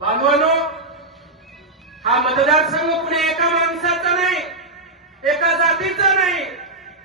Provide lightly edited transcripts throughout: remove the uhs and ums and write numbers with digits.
बांधवांनो, हा मतदारसंघ कुणी एका माणसाचा नाही, एका जातीचा नाही,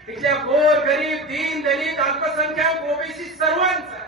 तिथल्या गोर गरीब दीन दलित अल्पसंख्याक ओबीसी सर्वांचा.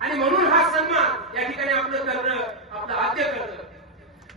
आणि म्हणून हा सन्मान या ठिकाणी आपलं करणं आपलं आद्य कर्तव्य.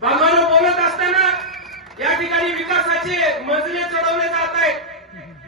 बांधवांनो, बोलत असताना या ठिकाणी विकासाचे मजले चढवले जात आहेत,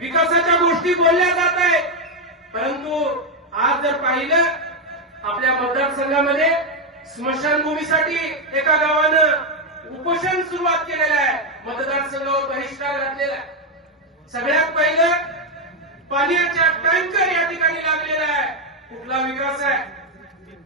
विकासाच्या गोष्टी बोलल्या जात आहेत. परंतु आज जर पाहिलं आपल्या मतदारसंघामध्ये स्मशानभूमीसाठी एका गावानं उपोषण सुरुवात केलेलं आहे, मतदारसंघावर बहिष्कार घातलेला आहे. सगळ्यात पहिलं पाण्याच्या टँकर या ठिकाणी लागलेला आहे. कुठला विकास आहे?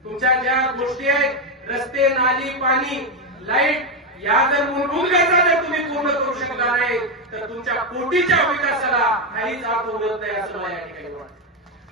तुमच्या ज्या गोष्टी आहेत, रस्ते नाली पाणी लाईट, या जर मूलभूत गरजा जर तुम्ही पूर्ण करू शकला नाही तर तुमच्या कोटीच्या विकासाला काहीच अर्थ उरत नाही असं मला या ठिकाणी वाटतं.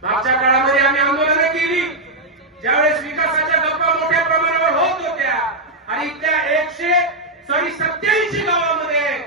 मागच्या काळामध्ये आम्ही आंदोलनं केली, ज्यावेळेस विकासाच्या गप्पा मोठ्या प्रमाणावर होत होत्या आणि त्या 187 गावामध्ये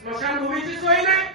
स्मशानभूमीची सोय नाही.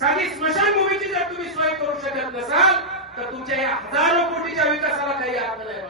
साधी स्मशानभूमीची जर तुम्ही सोय करू शकत नसाल तर तुमच्या या हजारो कोटीच्या विकासाला काही अर्थ नाही.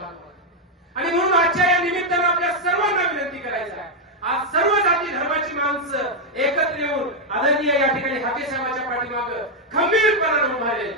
आणि म्हणून आजच्या या निमित्तानं आपल्या सर्वांना विनंती करायचं आहे, आज सर्व जाती धर्माची माणसं एकत्र येऊन आदरणीय या ठिकाणी हाके साहेबांच्या पाठीमागं खंबीरपणाने उभारलेले.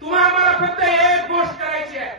तुम्हाला आम्हाला फक्त एक गोष्ट करायची आहे,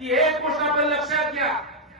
ती एक गोष्ट आपण लक्षात घ्या.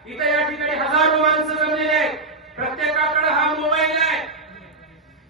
इथं या ठिकाणी हजारो माणसं जमलेली आहेत, प्रत्येकाकडे हा मोबाईल आहे.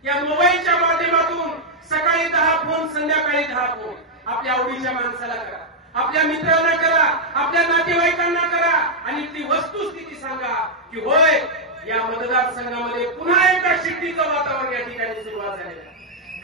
या मोबाईलच्या माध्यमातून सकाळी 10 फोन, संध्याकाळी 10 फोन आपल्या आवडीच्या माणसाला करा, आपल्या मित्रांना करा, आपल्या नातेवाईकांना करा आणि ती वस्तुस्थिती सांगा की होय, या मतदारसंघामध्ये पुन्हा एकदा शिट्टीचं वातावरण या ठिकाणी सुरुवात झालेलं आहे.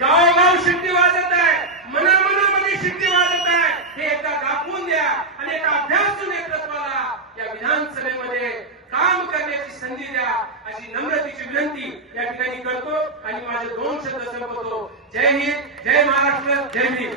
गावोगाव शिट्टी वाजत आहे, मनामनामध्ये शिट्टी वाजत आहे. हे एकदा दाखवून द्या आणि एका अभ्यासू नेतृत्वाला या विधानसभेमध्ये काम करण्याची संधी द्या, अशी नम्रतेची विनंती या ठिकाणी करतो आणि माझे 2 शब्द संपवतो. जय हिंद, जय महाराष्ट्र, जय भीम.